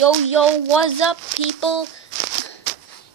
Yo, what's up, people?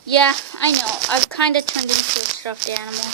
Yeah, I know. I've kind of turned into a stuffed animal.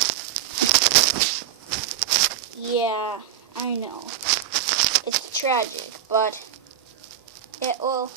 Yeah, I know. It's tragic, but it will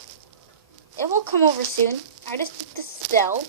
come over soon. I just did the spell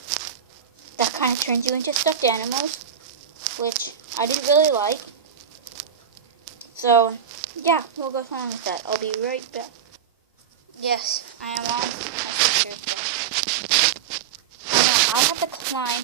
that kind of turns you into stuffed animals, which I didn't really like. So, yeah, we'll go on with that. I'll be right back. Yes, I am on my sister's bed. I know, I'll have to climb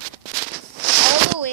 all the way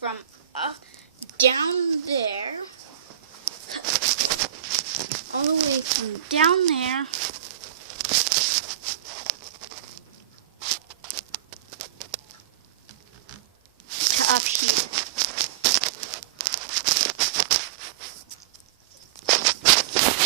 from up down there. All the way from down there to up here.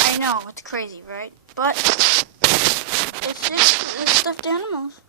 I know, it's crazy, right? But it's just the stuffed animals.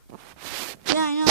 Yeah, I know.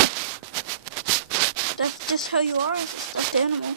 That's just how you are as a stuffed animal.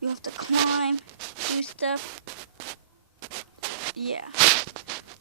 You have to climb, do stuff. Yeah.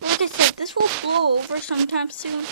Like I said, this will blow over sometime soon.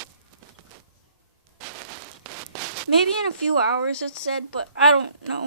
Maybe in a few hours, it said, but I don't know.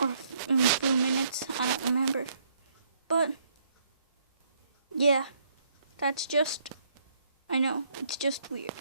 Or in a few minutes, I don't remember. But, yeah, that's just, I know, it's just weird.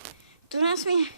Don't ask me,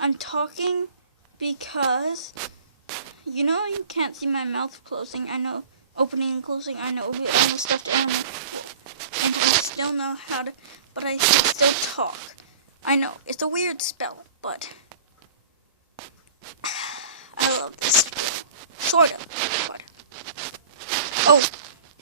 I'm talking because, you know, you can't see my mouth closing. I know, opening and closing, I know, I'm a stuffed animal. And I still know how to, but I still talk. I know, it's a weird spell, but I love this spell. Sort of, but. Oh,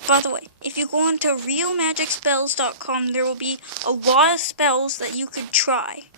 by the way, if you go onto realmagicspells.com, there will be a lot of spells that you could try.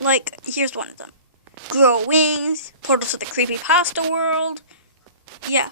Like, here's one of them. Grow wings, portal to the creepypasta world. Yeah.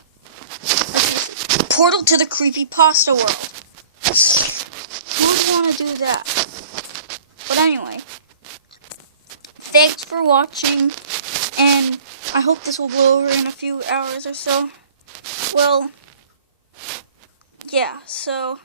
Portal to the creepypasta world. Who would want to do that? But anyway, thanks for watching, and I hope this will blow over in a few hours or so. Well, yeah, so,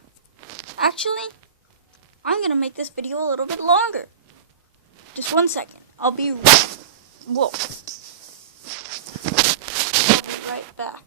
actually, I'm going to make this video a little bit longer. Just 1 second. I'll be right back.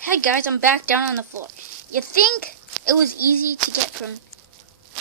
Hey guys, I'm back down on the floor. You think it was easy to get from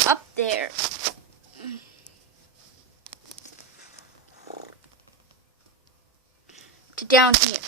up there to down here?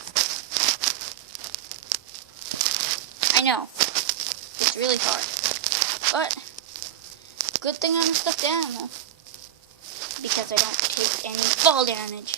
I know, it's really hard, but good thing I'm a stuffed animal, because I don't take any fall damage,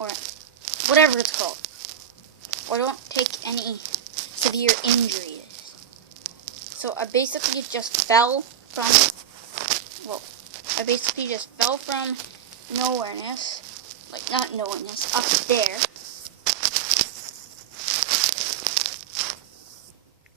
or whatever it's called, or don't take any severe injuries. So I basically just fell from, nowhereness, like not nowhereness, up there,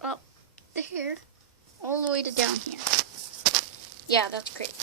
up there, all the way to down here. Yeah, that's crazy.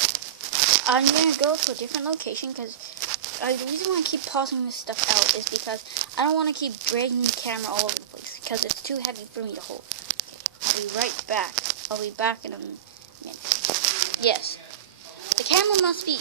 I'm gonna go to a different location because the reason why I keep pausing this stuff out is because I don't want to keep dragging the camera all over the place because it's too heavy for me to hold. I'll be right back. I'll be back in a minute. Yes, the camera must be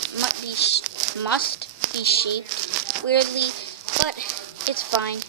shaped weirdly, but it's fine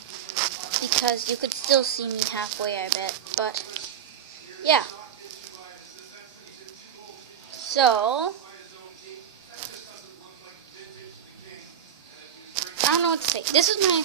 because you could still see me halfway, I bet. But yeah. So, I don't know what to say. This is my,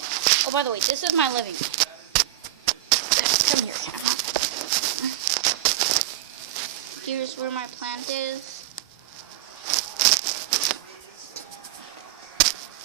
oh, by the way, this is my living room. Come here, camera. Here's where my plant is.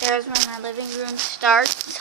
There's where my living room starts.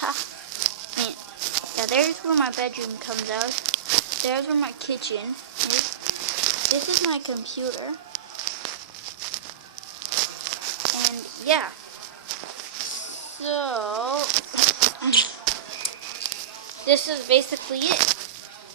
Yeah, there's where my bedroom comes out. There's where my kitchen is. This is my computer. And yeah. So, this is basically it.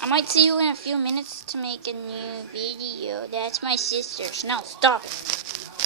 I might see you in a few minutes to make a new video. That's my sister. No, stop it.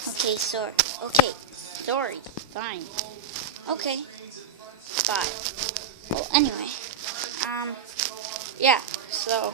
Okay, sorry. Okay, sorry. Fine. Okay. Bye. Well, anyway. Yeah, so.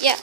Yeah,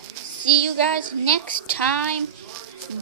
see you guys next time.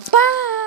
Bye!